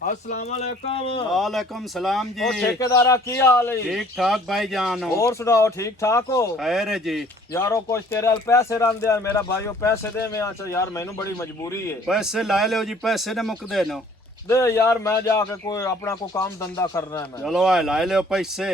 अस्सलाम वालेकुम। वालेकुम सलाम जी। और ठेकेदारा की हाल है? ठीक ठाक भाईजान। और सुनाओ, ठीक ठाक हो? खैर है जी। यारो कुछ तेरे हाल पैसे रंदे यार, मेरा भाईओ पैसे दे मैं आचा यार, मैनू बड़ी मजबूरी है। पैसे लाए लो जी, पैसे ने मुक देनो। दे यार, मैं जाके कोई अपना को काम धंधा करना है मैं। चलो आए लाए लो पैसे।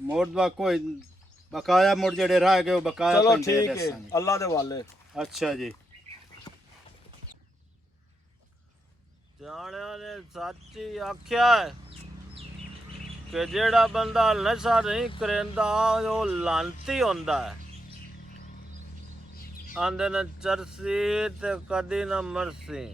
मोड़ बा कोई बकाया मोड़ जेड़े रह गए बकाया चलो पैंदे ठीक है, दसांगे। अल्लाह दे वाले। अच्छा जी। जाने ने सच्ची आख्या है कि जेड़ा बंदा नशा नहीं करेंदा वो लानती होंदा है। आंदे न चरसी ते कदी न मरसी।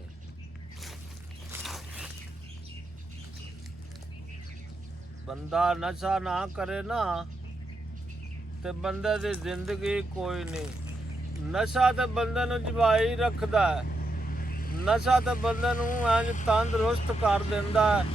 बंदा नशा ना करे ना ते बंदे दी जिंदगी कोई नहीं। नशा ते बंदे नू जवाई रखदा है, नशा तो बंदे नू इंज तंदरुस्त कर दिंदा है,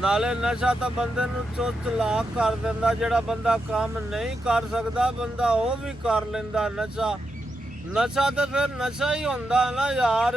नाले नशा तो बंदे नू चुस्त लाक कर दिंदा। जेड़ा बंदा काम नहीं कर सकदा बंदा वो भी कर लेंदा नशा। नशा तो फिर नशा ही होंदा है ना यार।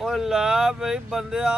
ओ लै बई बंदिया,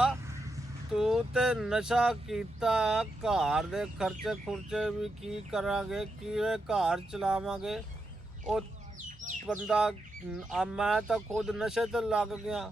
तू ते नशा कीता, घर दे खर्चे खुर्चे भी की करांगे, किवें घर चलावांगे। ओ बंदा मैं तो खुद नशे ते लग गया,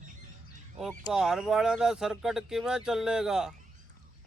ਉਹ ਘਰ ਵਾਲਿਆਂ ਦਾ ਸਰਕਟ ਕਿਵੇਂ ਚੱਲੇਗਾ।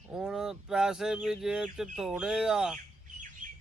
ਹੁਣ ਪੈਸੇ ਵੀ ਜੇਬ 'ਚ ਥੋੜੇ ਆ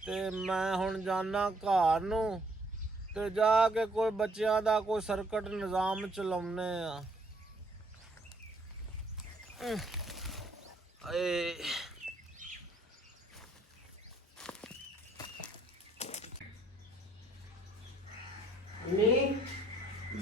ਤੇ ਮੈਂ ਹੁਣ ਜਾਣਾ ਘਰ ਨੂੰ ਤੇ ਜਾ ਕੇ ਕੋਈ ਬੱਚਿਆਂ ਦਾ ਕੋਈ ਸਰਕਟ ਨਿਜ਼ਾਮ ਚਲਾਉਣੇ ਆ। ਏ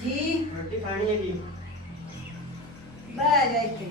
जी रोटी खानी है जी। बह जाइए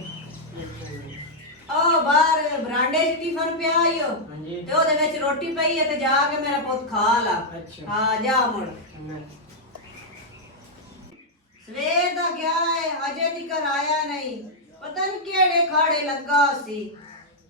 ओ बाहर बरांडे च टिफन पिया आइयो हाँ जी। ते ओदे विच रोटी पई है ते जाके मेरा पुत खा ला। अच्छा। हां जा मुड़। चंगा। सवेर दा गया है अजे तिकर आया नहीं, पता नहीं केड़े खाड़े लगा सी।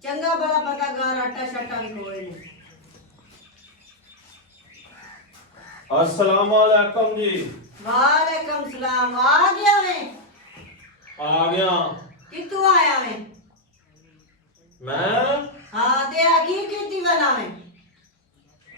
चंगा बड़ा पता घर आटा शट्टा भी कोई नहीं। अस्सलाम वालेकुम जी। वालेकुम सलाम। आ गया मैं? आ गया कितू आया मैं? मैं हां ते आ की बना मैं?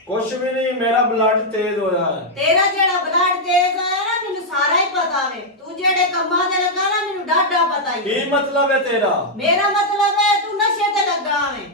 कुछ भी नहीं, मेरा ब्लड तेज होया है। तेरा जेड़ा ब्लड तेज आया ना मैनू सारा ही पता वे। तू जेड़े कम्मा दे लगा ना मैनू डाडा पता ही। की मतलब है तेरा? मेरा मतलब है तू नशे ते लगा वे।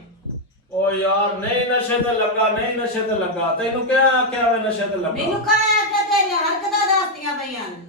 ओ यार नहीं नशे ते लगा, नहीं नशे ते लगा। तेनू क्या आख्या मैं नशे ते लगा? मैनू कहा कि तेरी हरकतां दसदियां पईयां ने।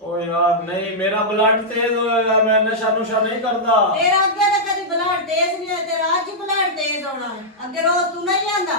ओ यार नहीं, मेरा ब्लड तेज होया, मैं नशा नुशा नहीं करता। तेरा अगे तो कदी ब्लड तेज नहीं है, तेरा आज ही ब्लड तेज होना है। अगे रोज तू नहीं आंदा।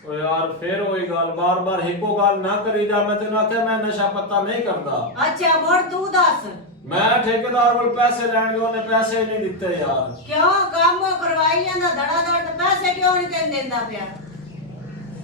ओ यार फिर वही गल, बार बार एको गल ना करी जा। मैं तेन आख्या मैं नशा पत्ता नहीं करता। अच्छा मुड़ तू दस। मैं ठेकेदार कोल पैसे लैण गया, उन्हें पैसे ही नहीं दिते यार। क्यों काम करवाई जांदा धड़ाधड़ ते पैसे क्यों नहीं तेन देंदा पिया?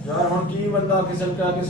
यार हुण की बंदा किसे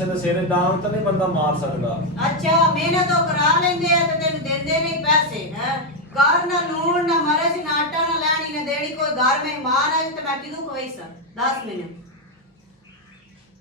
दे सिरे डांग तो नहीं बंदा मार सकदा। अच्छा मेहनत तो करा लेंदे आ ते तेन देंदे नहीं पैसे है। घर ना लूण ना मरच ना आटा ना लैनी ना देनी। कोई घर मेहमान आए ते मैं किदू खवाई सा? दस मैनू।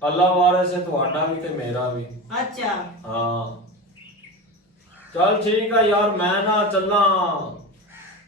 अल्लाह वारिस है तुहाडा भी ते मेरा भी। अच्छा हाँ चल ठीक है यार, मैं ना चलना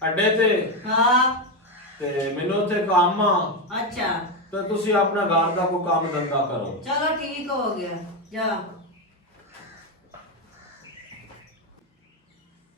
अड्डे ते हाँ ते मैनू उत्थे काम आ अच्छा ते तुसी अपना घर दा कोई काम धंधा करो। चलो ठीक हो गया जा।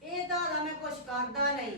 ये तो हाला मैं कुछ करदा नहीं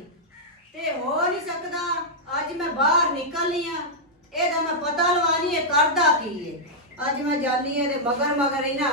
ते हो नहीं सकदा। अज मैं बाहर निकलनी आ, एदा मैं पता लवानी है करदा की है। अज मैं जानी है ते मगर ही ना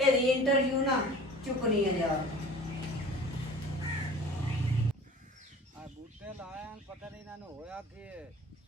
एदी इंटरव्यू ना चुकनी है जा। बूटे लाए हैं, पता नहीं इन्होंने होया कि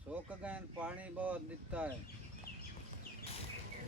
सूख गए, पानी बहुत दिखता है।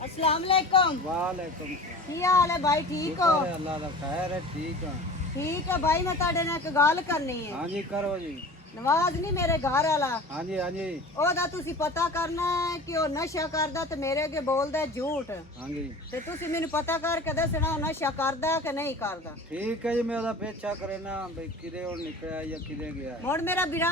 अस्सलाम वालेकुम। वालेकुम सलाम। की हाल है भाई, ठीक हो? शुक्र है अल्लाह का, खैर है, ठीक है। ठीक है भाई, मैं ਤੁਹਾਡੇ ਨਾਲ ਇੱਕ ਗੱਲ ਕਰਨੀ ਹੈ। हाँ जी करो जी। ਨਵਾਜ਼ ਨਹੀਂ ਮੇਰੇ ਘਰ ਵਾਲਾ, हाँ जी हाँ जी ਉਹਦਾ ਤੁਸੀਂ ਪਤਾ ਕਰਨਾ ਹੈ ਕਿ ਉਹ ਨਸ਼ਾ ਕਰਦਾ ਤੇ ਮੇਰੇ ਅੱਗੇ ਬੋਲਦਾ ਝੂਠ। हाँ जी ਤੇ ਤੁਸੀਂ ਮੈਨੂੰ ਪਤਾ ਕਰਕੇ ਦੱਸਣਾ ਉਹ ਨਸ਼ਾ ਕਰਦਾ ਕਿ ਨਹੀਂ ਕਰਦਾ। ठीक है जी। मैं ਉਹਦਾ ਪੇਛਾ ਕਰਨਾ ਬਈ ਕਿਦੇ ਉਹ ਨਿਕਲਿਆ ਜਾਂ ਕਿਦੇ ਗਿਆ। ਹੁਣ ਮੇਰਾ ਵੀਰਾ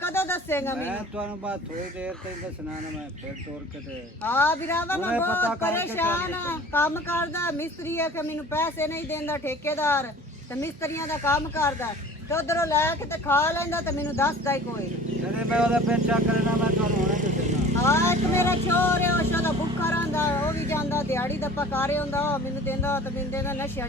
ਕਦੋਂ ਦੱਸੇਗਾ मैं ਮੈਨੂੰ? ਤੁਹਾਨੂੰ ਬਾਅਦ ਥੋੜੀ ਦੇਰ ਤੱਕ ਦੱਸਣਾ ਨਾ, ਮੈਂ ਫਿਰ ਤੋਰ ਕੇ ਤੇ ਹਾਂ ਵੀਰਾਵਾ ਮੈਂ ਉਹਨੇ ਪਤਾ ਬਹੁਤ ਕਰਕੇ ਪਰੇਸ਼ਾਨ ਆ। ਕੰਮ ਕਰਦਾ ਮਿਸਤਰੀ ਹੈ ਕਿ ਮੈਨੂੰ ਪੈਸੇ ਨਹੀਂ ਦਿੰਦਾ ਠੇਕੇਦਾਰ, ਤੇ ਮਿਸਤਰੀਆਂ ਦਾ ਕੰਮ ਕਰਦਾ। ਤੇ ਉਧਰੋਂ ਲੈ ਕੇ ਤੇ ਖਾ ਲੈਂਦਾ ਤੇ ਮੈਨੂੰ ਦੱਸਦਾ ਹੀ ਕੋਈ ਨਹੀਂ। ਜਿਹੜੇ ਮੈਂ ਉਹਦਾ ਪੇਚਾ ਕਰਨਾ ਮੈਂ ਤੁਹਾਨੂੰ ਹੁਣੇ ਦੱਸਣਾ। ਹਾਂ ਇੱਕ ਮੇਰਾ ਛੋਰ ਹੈ ਉਹ ਦਾ ਭੁੱਖਾ ਰਹਿੰਦਾ, ਉਹ ਵੀ ਜਾਂਦਾ ਦਿਹਾੜੀ ਦਾ ਪਕਾਰੇ ਹੁੰਦਾ, ਉਹ ਮੈਨੂੰ ਦਿੰਦਾ ਤੇ ਮੈਨੂੰ ਦਿੰਦਾ ਨਸ਼ਿਆਂ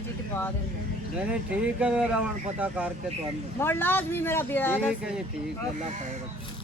'ਚ ਪਾ ਦਿੰਦਾ। ਨਹੀਂ ਠੀਕ ਹੈ, ਮੇਰਾ ਹੁਣ ਪਤਾ ਕਰਕੇ ਤੁਹਾਨੂੰ। ਮੋੜ ਲਾਜ਼ਮੀ ਮੇਰਾ ਵਿਆਹ ਦਾ ਠੀਕ ਹੈ ਜੀ, ਠੀਕ ਹੈ, ਅੱਲਾ ਖੈਰ ਰੱਖੇ।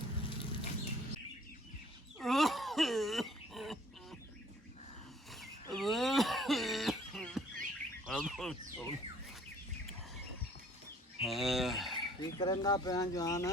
ਕੀ ਕਰਨਾ ਪਿਆ ਜਵਾਨ?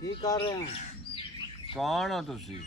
ਕੀ ਕਰ ਰਹੇ ਹੋ? ਕੌਣ ਹੋ ਤੁਸੀਂ?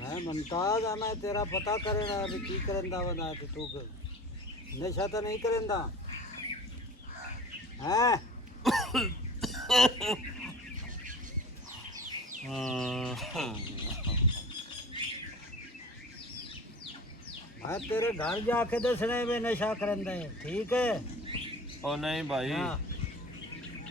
ਮੈਂ ਮੁਮਤਾਜ਼ ਆ, ਮੈਂ ਤੇਰਾ ਪਤਾ ਕਰਨਾ ਵੀ ਕੀ ਕਰਦਾ ਵਦਾ ਤੇ ਤੂੰ ਨਸ਼ਾ ਤਾਂ ਨਹੀਂ ਕਰਦਾ ਹੈ? मैं तेरे घर जाके दसने में नशा करंदा है, ठीक है? ओ नहीं भाई, हाँ।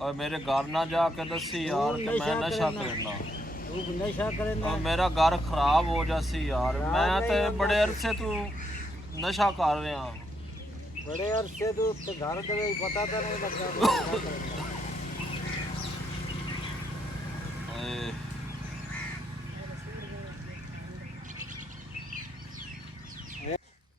और मेरे घर ना जाके दसी यार कि मैं नशा करना। तू नशा करंदा और मेरा घर खराब हो जासी यार। मैं तो बड़े अरसे तू नशा कर रहा। बड़े अरसे तू ते घर दे पता तो नहीं लगता तू नशा करंदा।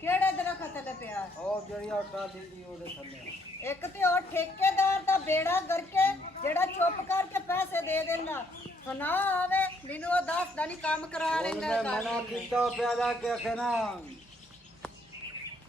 ਕਿਹੜੇ ਦਰਖਤ ਤੇ ਪਿਆ? ਉਹ ਜਿਹੜੀ ਉਹ ਟਾਲੀ ਦੀ ਉਹਦੇ ਥੱਲੇ। ਇੱਕ ਤੇ ਉਹ ਠੇਕੇਦਾਰ ਦਾ ਬੇੜਾ ਕਰਕੇ ਜਿਹੜਾ ਚੁੱਪ ਕਰਕੇ ਪੈਸੇ ਦੇ ਦਿੰਦਾ, ਸੁਣਾ ਆਵੇ ਮੈਨੂੰ ਉਹ ਦੱਸਦਾ ਨਹੀਂ ਕੰਮ ਕਰਾ ਲੈਂਦਾ। ਉਹਨੇ ਮਨਾ ਕੀਤਾ ਪਿਆ ਜਾ ਕੇ ਆਖੇ ਨਾ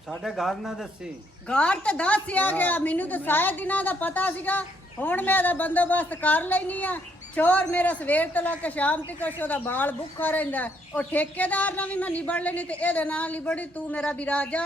ਸਾਡੇ ਘਰ ਨਾ ਦੱਸੀ। ਘਰ ਤੇ ਦੱਸਿਆ ਗਿਆ, ਮੈਨੂੰ ਤਾਂ ਸਾਰੇ ਦਿਨਾਂ ਦਾ ਪਤਾ ਸੀਗਾ। ਹੁਣ ਮੈਂ ਇਹਦਾ ਬੰਦੋਬਸਤ ਕਰ ਲੈਣੀ ਆ। ਚੋਰ ਮੇਰਾ ਸਵੇਰ ਤੋਂ ਲੈ ਕੇ ਸ਼ਾਮ ਤੱਕ ਉਹਦਾ ਬਾਲ ਭੁੱਖਾ ਰਹਿੰਦਾ। ਉਹ ਠੇਕੇਦਾਰ ਨਾਲ ਵੀ ਮੈਂ ਨਿਬੜ ਲੈਣੀ ਤੇ ਇਹਦੇ ਨਾਲ ਨਿਬੜੀ। ਤੂੰ ਮੇਰਾ ਵੀ ਰਾਜਾ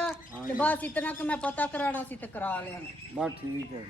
ਤੇ ਬਸ ਇਤਨਾ ਕਿ ਮੈਂ ਪਤਾ ਕਰਾਣਾ ਸੀ ਤੇ ਕਰਾ ਲਿਆ। ਬਸ ਠੀਕ ਹੈ।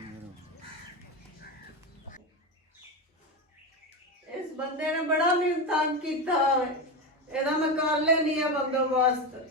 ਇਸ ਬੰਦੇ ਨੇ ਬੜਾ ਮੈਨੂੰ ਤੰਗ ਕੀਤਾ ਹੋਵੇ, ਇਹਦਾ ਮੈਂ ਕਰ ਲੈਣੀ ਆ ਬੰਦੋਬਸਤ।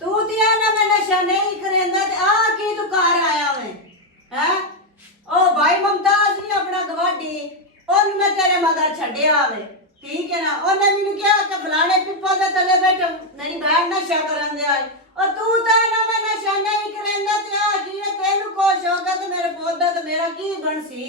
ਤੂੰ ਤੇ ਨਾ ਮੈਂ ਨਸ਼ਾ ਨਹੀਂ ਕਰੇਂਦਾ ਤੇ ਆ ਕੀ ਤੂੰ ਘਰ ਆਇਆ ਵੇ ਹੈ? ਉਹ ਭਾਈ ਮਮਤਾਜ਼ ਨਹੀਂ ਆਪਣਾ ਗਵਾਡੀ, ਉਹਨੂੰ ਮੈਂ ਤੇਰੇ ਮਗਰ ਛੱਡਿਆ ਵੇ, ਠੀਕ ਹੈ ਨਾ? ਉਹਨੇ ਮੈਨੂੰ ਕਿਹਾ ਕਿ ਫਲਾਣੇ ਪਿੱਪਲ ਦੇ ਥੱਲੇ ਬੈਠ ਮੇਰੀ ਭੈਣ ਨਸ਼ਾ ਕਰਨ ਦੇ ਆਏ। ਉਹ ਤੂੰ ਤਾਂ ਨਾ ਮੈਂ ਨਸ਼ਾ ਨਹੀਂ ਕਰੇਂਦਾ ਤੇ ਆ ਕੀ ਹੈ? ਤੈਨੂੰ ਕੁਛ ਹੋ ਗਿਆ ਤੇ ਮੇਰੇ ਪੌਦਾ ਤੇ ਮੇਰਾ ਕੀ ਬਣ ਸੀ?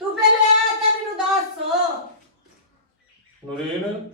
ਤੂੰ ਪਹਿਲੇ ਆ ਕੇ ਮੈਨੂੰ ਦੱਸ। ਨੂਰੀਨ,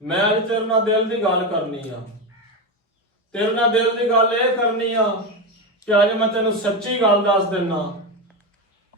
ਮੈਂ ਅੱਜ ਤੇਰੇ ਨਾਲ ਦਿਲ ਦੀ ਗੱਲ ਕਰਨੀ ਆ। ਤੇਰੇ ਨਾਲ ਦਿਲ ਦੀ ਗੱਲ ਇਹ ਕਰਨੀ ਆ ਕਿ ਅੱਜ ਮੈਂ ਤੈਨੂੰ ਸੱਚੀ ਗੱਲ ਦੱਸ ਦਿੰਨਾ।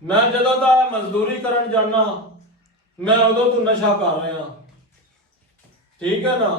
ਮੈਂ ਜਦੋਂ ਦਾ ਮਜ਼ਦੂਰੀ ਕਰਨ ਜਾਣਾ, ਮੈਂ ਉਦੋਂ ਤੂੰ ਨਸ਼ਾ ਕਰ ਰਿਹਾ, ਠੀਕ ਹੈ ਨਾ?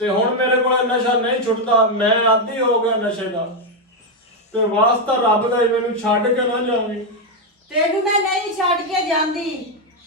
ਤੇ ਹੁਣ ਮੇਰੇ ਕੋਲ ਨਸ਼ਾ ਨਹੀਂ ਛੁੱਟਦਾ, ਮੈਂ ਆਦੀ ਹੋ ਗਿਆ ਨਸ਼ੇ ਦਾ। ਤੇ ਵਾਸਤਾ ਰੱਬ ਦਾ ਹੀ ਮੈਨੂੰ ਛੱਡ ਕੇ ਨਾ ਜਾਵੀਂ। ਤੈਨੂੰ ਮੈਂ ਨਹੀਂ ਛੱਡ ਕੇ ਜਾਂਦੀ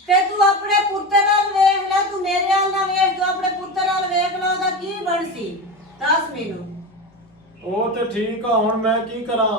ਤੇ ਤੂੰ ਆਪਣੇ ਪੁੱਤਰ ਨਾਲ ਵੇਖ ਲੈ, ਤੂੰ ਮੇਰੇ ਨਾਲ ਨਾ ਵੇਖ, ਤੂੰ ਆਪਣੇ ਪੁੱਤਰ ਨਾਲ ਵੇਖ ਲੈ, ਉਹਦਾ ਕੀ ਬਣ ਸੀ ਦੱਸ ਮੈਨੂੰ। ਉਹ ਤੇ ਠੀਕ ਆ, ਹੁਣ ਮੈਂ ਕੀ ਕਰਾਂ?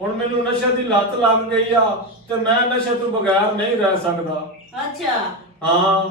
ਹੁਣ ਮੈਨੂੰ ਨਸ਼ੇ ਦੀ ਲੱਤ ਲੱਗ ਗਈ ਆ ਤੇ ਮੈਂ ਨਸ਼ੇ ਤੋਂ ਬਗੈਰ ਨਹੀਂ ਰਹਿ ਸਕਦਾ। ਅੱਛਾ ਹਾਂ,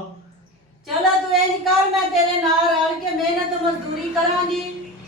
ਚਲੋ ਤੂੰ ਇੰਜ ਕਰ, ਮੈਂ ਤੇਰੇ ਨਾਲ ਰਲ ਕੇ ਮਿਹਨਤ ਮਜ਼ਦੂਰੀ ਕਰਾਂਗੀ,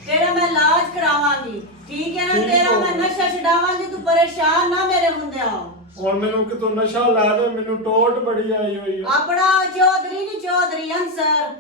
ਤੇਰਾ ਮੈਂ ਇਲਾਜ ਕਰਾਵਾਂਗੀ, ਠੀਕ ਹੈ ਨਾ? ਠੀਕ ਤੇਰਾ ਹੋ। ਮੈਂ ਨਸ਼ਾ ਛਡਾਵਾਂਗੀ, ਤੂੰ ਪਰੇਸ਼ਾਨ ਨਾ ਮੇਰੇ ਹੁੰਦਿਆਂ। ਹੁਣ ਮੈਨੂੰ ਕਿਤੋਂ ਨਸ਼ਾ ਲਾ ਦੇ, ਮੈਨੂੰ ਟੋਟ ਬੜੀ ਆਈ ਹੋਈ ਆ। ਆਪਣਾ ਚੌਧਰੀ ਨਹੀਂ ਚੌਧਰੀ ਅੰਸਰ,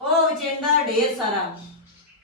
ਉਹ ਵਿਚਿੰਦਾ ਢੇਰ ਸਾਰਾ,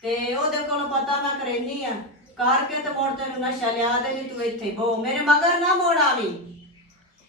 ਤੇ ਉਹਦੇ ਕੋਲੋਂ ਪਤਾ ਮੈਂ ਕਰੇਨੀ ਆ ਕਰਕੇ ਤੇ ਮੋੜ ਤੈਨੂੰ ਨਸ਼ਾ ਲਿਆ ਦੇ। ਨਹੀਂ ਤੂੰ ਇੱਥੇ ਬੋ, ਮੇਰੇ ਮਗਰ ਨਾ ਮੋੜ ਆਵੀਂ।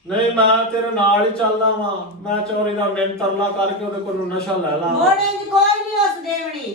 ਨਹੀਂ, ਮੈਂ ਤੇਰੇ ਨਾਲ ਹੀ ਚੱਲਦਾ ਵਾਂ। ਮੈਂ ਚੋਰੀ ਦਾ ਮਿਹਨਤ ਤਰਲਾ ਕਰਕੇ ਉਹਦੇ ਕੋਲੋਂ ਨਸ਼ਾ ਲੈ ਲਾ। ਮੋੜ ਇੰਜ ਕੋਈ ਨਹੀਂ ਉਸ ਦੇਵਣੀ।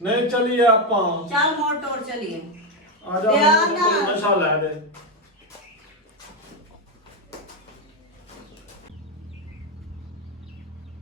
ਨਹੀਂ, ਚੱਲੀਏ ਆਪਾਂ। ਚੱਲ ਮੋੜ ਤੋੜ ਚਲੀਏ। ਆ ਜਾ, ਧਿਆਨ ਮੈਨੂੰ ਨਾਲ। ਨਸ਼ਾ ਲੈ ਦੇ।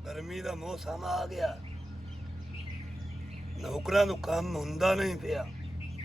ਗਰਮੀ ਦਾ ਮੌਸਮ ਆ ਗਿਆ, ਨੌਕਰਾਂ ਨੂੰ ਕੰਮ ਹੁੰਦਾ ਨਹੀਂ ਪਿਆ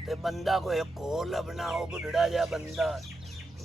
ਤੇ ਬੰਦਾ ਕੋਈ ਇੱਕ ਹੋਰ ਲੱਭਣਾ। ਉਹ ਬੁੱਢੜਾ ਜਿਹਾ ਬੰਦਾ,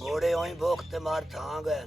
ਘੋੜੇ ਉਹੀ ਭੁੱਖ ਤੇ ਮਾਰ ਥਾਂ ਗਏ।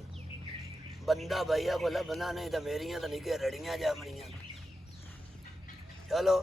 ਬੰਦਾ ਭਈਆ ਕੋ ਲੱਭਣਾ ਨਹੀਂ ਤਾਂ ਮੇਰੀਆਂ ਤਾਂ ਨਿੱਕੇ ਰੜੀਆਂ ਜਾਮਣੀਆਂ। ਚਲੋ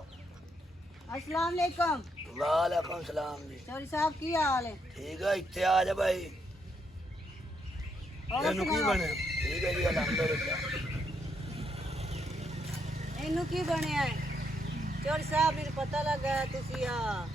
अस्सलाम वालेकुम। ਵਾਲੇਕੁਮ ਸਲਾਮ ਜੀ। ਚੌਰੀ ਸਾਹਿਬ ਕੀ ਹਾਲ ਹੈ? ਠੀਕ ਹੈ, ਇੱਥੇ ਆ ਜਾ ਭਾਈ। ਹੋਰ ਇਹਨੂੰ ਕੀ ਸੁਣਾਓ। ਬਣਿਆ? ਠੀਕ ਹੈ ਜੀ, ਅਲਹਮਦੁਲਿਲਾ। ਇਹਨੂੰ ਕੀ ਬਣਿਆ ਹੈ? ਚੌਰੀ ਸਾਹਿਬ ਮੈਨੂੰ ਪਤਾ ਲੱਗਾ ਤੁਸੀਂ ਆ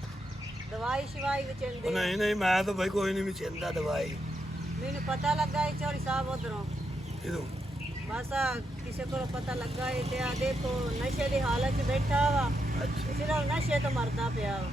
ਦਵਾਈ ਸ਼ਵਾਈ ਵਿਚੰਦੇ। ਨਹੀਂ ਨਹੀਂ, ਮੈਂ ਤਾਂ ਭਾਈ ਕੋਈ ਨਹੀਂ ਵਿਚੰਦਾ ਦਵਾਈ। ਮੈਨੂੰ ਪਤਾ ਲੱਗਾ ਹੈ ਚੌਰੀ ਸਾਹਿਬ ਉਧਰੋਂ ਕਿਦੋਂ? ਬਸ ਕਿਸੇ ਕੋਲ ਪਤਾ ਲੱਗਾ ਹੈ ਤੇ ਆ ਦੇਖੋ ਨਸ਼ੇ ਦੀ ਹਾਲਤ 'ਚ ਬੈਠਾ ਵਾ, ਅੱਛਾ, ਸਿਰਫ ਨਸ਼ੇ ਤੋਂ ਮਰਦਾ ਪਿਆ ਵਾ।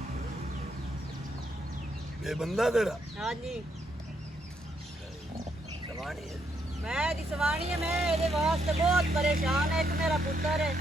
ਇਹ ਬੰਦਾ ਤੇਰਾ ਹਾਂਜੀ ਸਵਾਣੀ ਹੈ? ਮੈਂ ਇਹਦੀ ਸਵਾਣੀ ਹੈ, ਮੈਂ ਇਹਦੇ ਵਾਸਤੇ ਬਹੁਤ ਪਰੇਸ਼ਾਨ ਹੈ। ਇੱਕ ਮੇਰਾ ਪੁੱਤਰ ਹੈ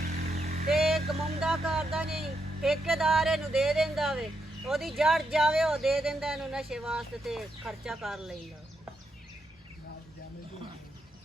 ਤੇ ਕਮਾਉਂਦਾ ਕਰਦਾ ਨਹੀਂ, ਠੇਕੇਦਾਰ ਇਹਨੂੰ ਦੇ ਦਿੰਦਾ ਵੇ, ਉਹਦੀ ਜੜ ਜਾਵੇ ਉਹ ਦੇ ਦਿੰਦਾ ਇਹਨੂੰ ਨਸ਼ੇ ਵਾਸਤੇ ਤੇ ਖਰਚਾ ਕਰ ਲੈਂਦਾ।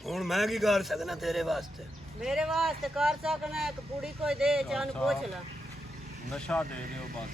ਹੁਣ ਮੈਂ ਕੀ ਕਰ ਸਕਣਾ ਤੇਰੇ ਵਾਸਤੇ? ਮੇਰੇ ਵਾਸਤੇ ਕਰ ਸਕਣਾ ਇੱਕ ਕੁੜੀ ਕੋਈ ਦੇ ਚਾਹਨੂੰ ਪੁੱਛ ਲੈ। ਨਸ਼ਾ ਦੇ ਦਿਓ ਬਸ।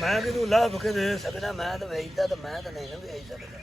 ਮੈਂ ਕਿ ਤੂੰ ਲੱਭ ਕੇ ਦੇ ਸਕਦਾ? ਮੈਂ ਤਾਂ ਵੇਚਦਾ, ਤਾਂ ਮੈਂ ਤਾਂ ਨਹੀਂ ਨਾ ਵੇਚ ਸਕਦਾ।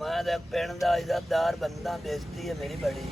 ਮੈਂ ਤਾਂ ਇੱਕ ਪਿੰਡ ਦਾ ਇੱਜ਼ਤਦਾਰ ਬੰਦਾ, ਬੇਇੱਜ਼ਤੀ ਹੈ ਮੇਰੀ ਬੜੀ।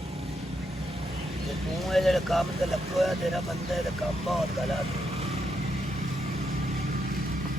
ਤੇ ਤੂੰ ਇਹ ਜਿਹੜੇ ਕੰਮ ਤੇ ਲੱਗੋ ਹੋਇਆ ਤੇਰਾ ਬੰਦਾ, ਇਹਦਾ ਕੰਮ ਬਹੁਤ ਗਲਤ ਹੈ।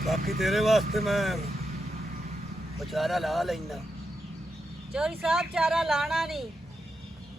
ਬਾਕੀ ਤੇਰੇ ਵਾਸਤੇ ਮੈਂ ਵਿਚਾਰਾ ਲਾ ਲੈਣਾ। ਚੋਰੀ ਸਾਹਿਬ ਚਾਰਾ ਲਾਣਾ ਨਹੀਂ,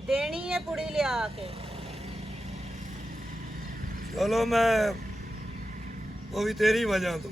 ਦੇਣੀ ਹੈ ਕੁੜੀ ਲਿਆ ਕੇ। ਚਲੋ ਮੈਂ ਉਹ ਵੀ ਤੇਰੀ ਵਜ੍ਹਾ ਤੋਂ।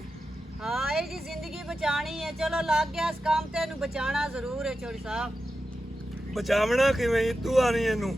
ਹਾਂ ਇਹ ਜੀ ਜ਼ਿੰਦਗੀ ਬਚਾਣੀ ਹੈ, ਚਲੋ ਲੱਗ ਗਿਆ ਇਸ ਕੰਮ ਤੇ ਇਹਨੂੰ ਬਚਾਣਾ ਜ਼ਰੂਰ ਹੈ ਚੋਰੀ ਸਾਹਿਬ। ਬਚਾਵਣਾ ਕਿਵੇਂ? ਤੂੰ ਆਣੀ ਇਹਨੂੰ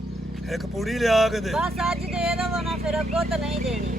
ਇੱਕ ਪੁੜੀ ਲਿਆ ਕੇ ਦੇ। ਬਸ ਅੱਜ ਦੇ ਦਵੋ ਨਾ, ਫਿਰ ਅੱਗੋਂ ਤਾਂ ਨਹੀਂ ਦੇਣੀ।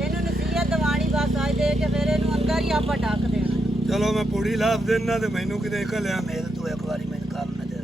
ਇਹਨੂੰ ਨਸੀਹਤ ਦਿਵਾਣੀ ਬਸ ਅੱਜ ਦੇ ਕੇ, ਫਿਰ ਇਹਨੂੰ ਅੰਦਰ ਹੀ ਆਪਾਂ ਡੱਕ ਦੇਣਾ। ਚਲੋ ਮੈਂ ਪੁੜੀ ਲਾਭ ਦੇਣਾ ਤੇ ਮੈਨੂੰ ਕਿਤੇ ਘਲਿਆ ਮੇਰੇ ਤੋਂ ਇੱਕ ਵਾਰੀ ਮੈਨੂੰ ਕੰਮ ਨਾ ਦੇ।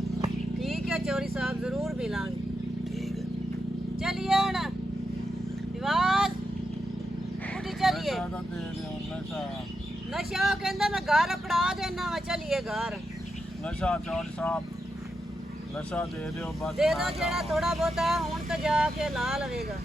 ਠੀਕ ਹੈ ਚੋਰੀ ਸਾਹਿਬ, ਜ਼ਰੂਰ ਮਿਲਾਂਗੇ। ਠੀਕ ਹੈ, ਚਲਿਏ ਹੁਣ ਨਿਵਾਜ਼ ਉੱਠੀ ਚਲਿਏ। ਨਸ਼ਾ ਤਾਂ ਦੇ ਦਿਓ ਨਸ਼ਾ। ਨਸ਼ਾ ਕਹਿੰਦਾ ਮੈਂ ਘਰ ਅਪੜਾ ਦੇਣਾ ਵਾ, ਚਲਿਏ ਘਰ। ਨਸ਼ਾ ਚੌਰ ਸਾਹਿਬ ਨਸ਼ਾ ਦੇ ਦਿਓ ਬਸ। ਦੇ ਦੋ ਜਿਹੜਾ ਥੋੜਾ ਬਹੁਤਾ, ਹੁਣ ਤਾਂ ਜਾ ਕੇ ਲਾ ਲਵੇਗਾ।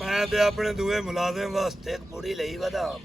ਮੈਂ ਤੇ ਆਪਣੇ ਦੂਏ ਮੁਲਾਜ਼ਮ ਵਾਸਤੇ ਇੱਕ ਪੁੜੀ ਲਈ ਵਧਾ।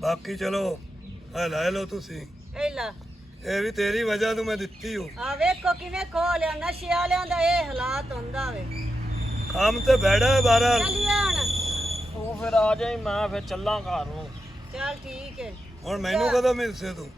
ਬਾਕੀ ਚਲੋ ਆ ਲੈ ਲਓ ਤੁਸੀਂ, ਇਹ ਲਾ ਇਹ ਵੀ ਤੇਰੀ ਵਜ੍ਹਾ ਤੋਂ ਮੈਂ ਦਿੱਤੀ ਹੋ। ਆ ਵੇਖੋ ਕਿਵੇਂ ਖੋ ਲਿਆ। ਨਸ਼ੇ ਵਾਲਿਆਂ ਦਾ ਇਹ ਹਾਲਾਤ ਹੁੰਦਾ ਵੇ। ਕੰਮ ਤੇ ਬੈਠਾ ਬਾਰਾ। ਚਲਿਏ ਹੁਣ। ਤੂੰ ਫਿਰ ਆ ਜਾਈ, ਮੈਂ ਫਿਰ ਚੱਲਾਂ ਘਰ ਨੂੰ। ਚੱਲ ਠੀਕ ਹੈ, ਹੁਣ ਮੈਨੂੰ ਕਦੋਂ ਮਿਲਸੇ ਤੂੰ?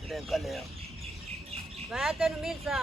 ਕਿਤੇ ਘਲਿਆ ਮੈਂ ਤੈਨੂੰ ਮਿਲਸਾਂ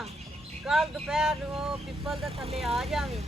ਕੱਲ ਦੁਪਹਿਰ ਨੂੰ ਉਹ ਪਿੱਪਲ ਦੇ ਥੱਲੇ ਆ ਜਾਵੀਂ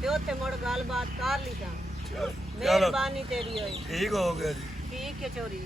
ਤੇ ਉੱਥੇ ਮੁੜ ਗੱਲਬਾਤ ਕਰ ਲਈ ਜਾ। ਚਲੋ ਮਿਹਰਬਾਨੀ ਤੇਰੀ ਹੋਈ। ਠੀਕ ਹੋ ਗਿਆ ਜੀ। ਠੀਕ ਹੈ ਚੋਰੀ।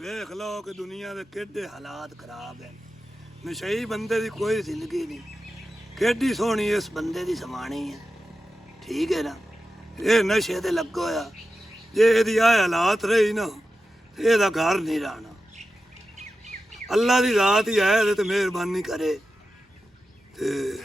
ਵੇਖ ਲਓ ਕਿ ਦੁਨੀਆ ਦੇ ਕਿੱਡੇ ਹਾਲਾਤ ਖਰਾਬ ਹੈ। ਨਸ਼ਈ ਬੰਦੇ ਦੀ ਕੋਈ ਜ਼ਿੰਦਗੀ ਨਹੀਂ। ਕਿੱਡੀ ਸੋਹਣੀ ਇਸ ਬੰਦੇ ਦੀ ਸਮਾਣੀ ਹੈ, ਠੀਕ ਹੈ ਨਾ? ਇਹ ਨਸ਼ੇ ਤੇ ਲੱਗੋ ਹੋਇਆ, ਜੇ ਇਹਦੀ ਆ ਹਾਲਾਤ ਰਹੀ ਨਾ ਇਹਦਾ ਘਰ ਨਹੀਂ ਰਹਿਣਾ। ਅੱਲਾ ਦੀ ਰਾਤ ਹੀ ਹੈ, ਇਹਦੇ ਤੇ ਮਿਹਰਬਾਨੀ ਕਰੇ। ਤੇ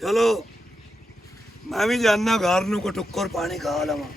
ਚਲੋ ਮੈਂ ਵੀ ਜਾਣਾ ਘਰ ਨੂੰ, ਕੋ ਟੁੱਕਰ ਪਾਣੀ ਖਾ ਲਵਾਂ।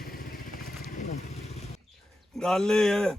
ਗੱਲ ਇਹ ਹੈ,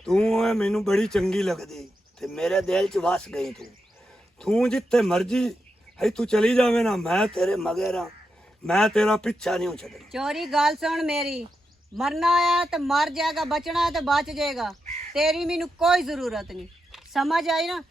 ਤੂੰ ਹੈ ਮੈਨੂੰ ਬੜੀ ਚੰਗੀ ਲੱਗਦੀ ਤੇ ਮੇਰੇ ਦਿਲ 'ਚ ਵਸ ਗਈ ਤੂੰ। ਤੂੰ ਜਿੱਥੇ ਮਰਜੀ ਹੈ ਤੂੰ ਚਲੀ ਜਾਵੇਂ ਨਾ, ਮੈਂ ਤੇਰੇ ਮਗਰ ਆ, ਮੈਂ ਤੇਰਾ ਪਿੱਛਾ ਨਹੀਂ ਛੱਡਣਾ। ਚੋਰੀ ਗੱਲ ਸੁਣ ਮੇਰੀ, ਮਰਨਾ ਆਇਆ ਤੇ ਮਰ ਜਾਏਗਾ, ਬਚਣਾ ਹੈ ਤੇ ਬਚ ਜਾਏਗਾ। ਤੇਰੀ ਮੈਨੂੰ ਕੋਈ ਜ਼ਰੂਰਤ ਨਹੀਂ, ਸਮਝ ਆਈ ਨਾ?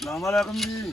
ਸਲਾਮ ਅਲੈਕਮ ਜੀ।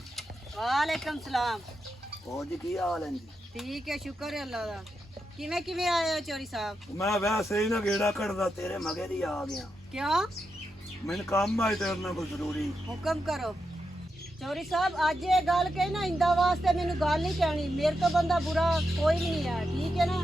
ਵਾਲੇਕਮ ਸਲਾਮ। ਹੋਰ ਜੀ ਕੀ ਹਾਲ ਹੈ ਜੀ? ਠੀਕ ਹੈ, ਸ਼ੁਕਰ ਹੈ ਅੱਲਾ ਦਾ। ਕਿਵੇਂ ਕਿਵੇਂ ਆਏ ਹੋ ਚੋਰੀ ਸਾਹਿਬ? ਮੈਂ ਵੈਸੇ ਹੀ ਨਾ ਗੇੜਾ ਕੱਢਦਾ, ਤੇਰੇ ਮਗਰ ਹੀ ਆ ਗਿਆ। ਕਿਉਂ? ਮੈਨੂੰ ਕੰਮ ਆਇਆ ਤੇਰੇ ਨਾਲ ਕੋਈ ਜ਼ਰੂਰੀ। ਹੁਕਮ ਕਰੋ। ਚੋਰੀ ਸਾਹਿਬ ਅੱਜ ਇਹ ਗੱਲ ਕਹੀ ਨਾ, ਇੰਦਾ ਵਾਸਤੇ ਮੈਨੂੰ ਗੱਲ ਨਹੀਂ ਕਹਿਣੀ। ਮੇਰੇ ਤੋਂ ਬੰਦਾ ਬੁਰਾ ਕੋਈ ਵੀ ਨਹੀਂ ਹੈ, ਠੀਕ ਹੈ ਨਾ?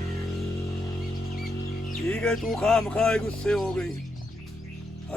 ਠੀਕ ਹੈ, ਤੂੰ ਖਾਮ ਖਾਏ ਗੁੱਸੇ ਹੋ ਗਈ।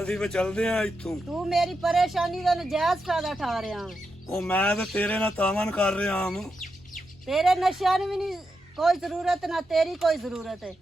ਅਸੀਂ ਵੀ ਚੱਲਦੇ ਆ ਇੱਥੋਂ। ਤੂੰ ਮੇਰੀ ਪਰੇਸ਼ਾਨੀ ਦਾ ਨਜਾਇਜ਼ ਫਾਇਦਾ ਉਠਾ ਰਿਹਾ ਹੈ। ਉਹ ਮੈਂ ਤਾਂ ਤੇਰੇ ਨਾਲ ਤਾਵਨ ਕਰ ਰਿਹਾ ਹਾਂ। ਤੇਰੇ ਨਸ਼ਿਆਂ ਨੂੰ ਵੀ ਨਹੀਂ ਕੋਈ ਜ਼ਰੂਰਤ, ਨਾ ਤੇਰੀ ਕੋਈ ਜ਼ਰੂਰਤ ਹੈ।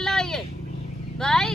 ਗੱਲ ਹੋਈ ਏ ਭਾਈ?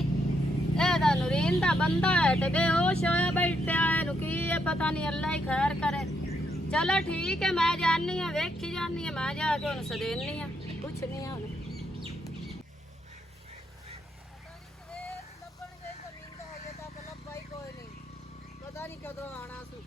ਇਹ ਤਾਂ ਨੂਰੀਨ ਦਾ ਬੰਦਾ ਹੈ ਤੇ ਬੇਹੋਸ਼ ਹੋਇਆ ਬੈਠਿਆ, ਇਹਨੂੰ ਕੀ ਹੈ ਪਤਾ ਨਹੀਂ, ਅੱਲਾ ਹੀ ਖੈਰ ਕਰੇ। ਚਲੋ ਠੀਕ ਹੈ, ਮੈਂ ਜਾਣੀ ਆ, ਵੇਖੀ ਜਾਣੀ ਆ, ਮੈਂ ਜਾ ਕੇ ਉਹਨੂੰ ਸਦੇਨੀ ਆ, ਪੁੱਛਣੀ ਆ ਉਹਨੂੰ। ਪਤਾ ਨਹੀਂ ਕਦੋਂ ਆਣਾ ਸੀ।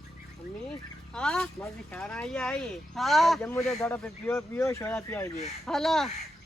अम्मी ਹਾਂ मैं दिखाना ही आई ਹਾਂ जम्मू के दड़ा पे पियो पियो सोया पिया जी। ਹਲਾ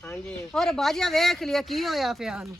हाँ जी ਹੋਰ ਬਾਜੀਆ ਵੇਖ ਲਿਆ ਕੀ ਹੋਇਆ ਪਿਆ ਨੂੰ।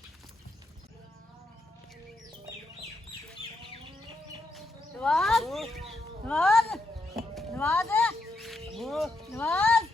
ਨਵਾਜ਼ ਨਵਾਜ਼ ਨਵਾਜ਼ ਨਵਾਜ਼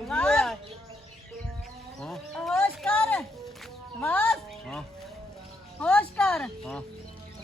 ਨਵਾਜ਼ ਹੋਸ਼ ਕਰ ਨਵਾਜ਼ ਹੋਸ਼ ਕਰ।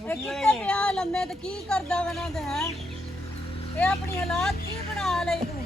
ਇਹ ਕਿੱਥੇ ਪਿਆ ਲੰਮੇ ਤੇ ਕੀ ਕਰਦਾ ਬਣਾ ਤੇ ਹੈ? ਇਹ ਆਪਣੀ ਹਾਲਾਤ ਕੀ ਬਣਾ ਲਈ ਤੂੰ?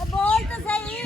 ਉਹ ਬੋਲ ਤਾਂ ਸਹੀ।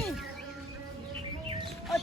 ਉਹ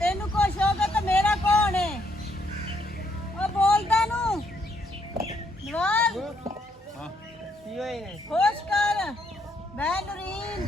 ਤੈਨੂੰ ਕੁਛ ਹੋਗਾ ਤਾਂ ਮੇਰਾ ਕੌਣ ਹੈ? ਉਹ ਬੋਲਦਾ ਨੂੰ ਨਵਾਜ਼ पियो ही नहीं ਹੋਸ਼ ਕਰ। ਮੈਂ ਨੂਰੀਨ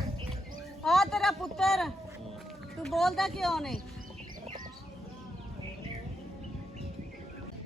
ਆ ਤੇਰਾ ਪੁੱਤਰ, ਤੂੰ ਬੋਲਦਾ ਕਿਉਂ ਨਹੀਂ?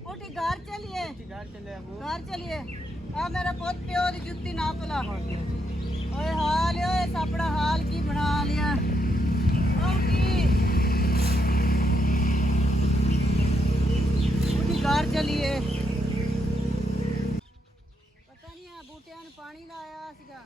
ਉਠੀ ਘਰ ਚਲੀਏ, घर चले अबू ਘਰ ਚਲੀਏ। ਆ ਮੇਰਾ ਪੁੱਤ ਪਿਓ ਦੀ ਜੁੱਤੀ ਨਾ ਭੁਲਾ। ਓਏ ਹਾਲ ਓਏ ਸਾਪੜਾ ਹਾਲ ਕੀ ਬਣਾ ਲਿਆ। ਉਠੀ ਉਠੀ ਘਰ ਚਲੀਏ। ਪਤਾ ਨਹੀਂ ਆ ਬੂਟਿਆਂ ਨੂੰ ਪਾਣੀ ਲਾਇਆ ਸੀਗਾ,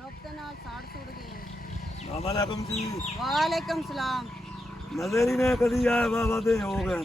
ਰੁੱਖ ਨਾਲ ਸਾੜ ਸੁੱਟ ਗਏ। ਵਾਲੇਕੁਮ ਜੀ। ਵਾਲੇਕਮ ਸਲਾਮ। ਨਜ਼ਰ ਹੀ ਨੇ ਕਦੀ ਆਏ ਬਾਬਾ ਦੇ ਹੋ ਗਏ।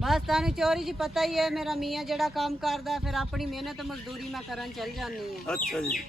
ਬਸ ਤੁਹਾਨੂੰ ਚੋਰੀ ਜੀ ਪਤਾ ਹੀ ਹੈ, ਮੇਰਾ ਮੀਆਂ ਜਿਹੜਾ ਕੰਮ ਕਰਦਾ, ਫਿਰ ਆਪਣੀ ਮਿਹਨਤ ਮਜ਼ਦੂਰੀ ਮੈਂ ਕਰਨ ਚੱਲ ਜਾਂਦੀ ਹਾਂ। ਅੱਛਾ ਜੀ,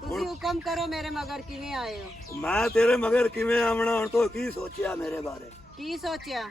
ਤੁਸੀਂ ਹੁਕਮ ਕਰੋ, ਮੇਰੇ ਮਗਰ ਕਿਵੇਂ ਆਏ ਹੋ? ਮੈਂ ਤੇਰੇ ਮਗਰ ਕਿਵੇਂ ਆਵਣਾ? ਹੁਣ ਤੋਂ ਕੀ ਸੋਚਿਆ ਮੇਰੇ ਬਾਰੇ? ਕੀ ਸੋਚਿਆ?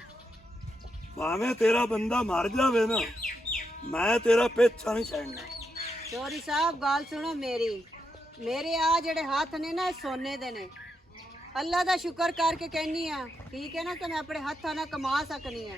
ਭਾਵੇਂ ਤੇਰਾ ਬੰਦਾ ਮਰ ਜਾਵੇ ਨਾ, ਮੈਂ ਤੇਰਾ ਪਿੱਛਾ ਨਹੀਂ ਛੱਡਣਾ। ਚੋਰੀ ਸਾਹਿਬ ਗੱਲ ਸੁਣੋ ਮੇਰੀ। ਮੇਰੇ ਆ ਜਿਹੜੇ ਹੱਥ ਨੇ ਨਾ, ਇਹ ਸੋਨੇ ਦੇ ਨੇ। ਅੱਲਾ ਦਾ ਸ਼ੁਕਰ ਕਰਕੇ ਕਹਿੰਨੀ ਆ, ਠੀਕ ਹੈ ਨਾ, ਕਿ ਮੈਂ ਆਪਣੇ ਹੱਥਾਂ ਨਾਲ ਕਮਾ ਸਕਨੀ ਆ।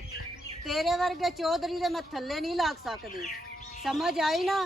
ਤੇਰੇ ਵਰਗੇ ਚੌਧਰੀ ਦੇ ਮੈਂ ਥੱਲੇ ਨਹੀਂ ਲੱਗ ਸਕਦੀ, ਸਮਝ ਆਈ ਨਾ?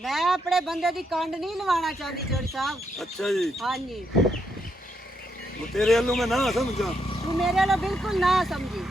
ਮੈਂ ਆਪਣੇ ਬੰਦੇ ਦੀ ਕੰਡ ਨਹੀਂ ਲਵਾਉਣਾ ਚਾਹੁੰਦੀ ਚੋਰੀ ਸਾਹਿਬ। ਅੱਛਾ ਜੀ, ਹਾਂਜੀ, ਉਹ ਤੇਰੇ ਵੱਲੋਂ ਮੈਂ ਨਾ ਸਮਝਾਂ। ਤੂੰ ਮੇਰੇ ਨਾਲ ਬਿਲਕੁਲ ਨਾ ਸਮਝੀ।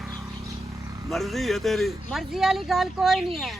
ਮਰਜ਼ੀ ਹੈ ਤੇਰੀ। ਮਰਜ਼ੀ ਵਾਲੀ ਗੱਲ ਕੋਈ ਨਹੀਂ ਹੈ,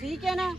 ਠੀਕ ਹੈ ਨਾ?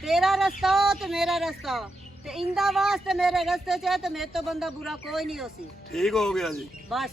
ਤੇਰਾ ਰਸਤਾ ਹੋ ਤੇ ਮੇਰਾ ਰਸਤਾ ਹੋ, ਤੇ ਇੰਦਾ ਵਾਸਤੇ ਮੇਰੇ ਰਸਤੇ 'ਚ ਹੈ ਤੇ ਮੇਰੇ ਤੋਂ ਬੰਦਾ ਬੁਰਾ ਕੋਈ ਨਹੀਂ ਹੋ ਸੀ। ਠੀਕ ਹੋ ਗਿਆ ਜੀ। ਬਸ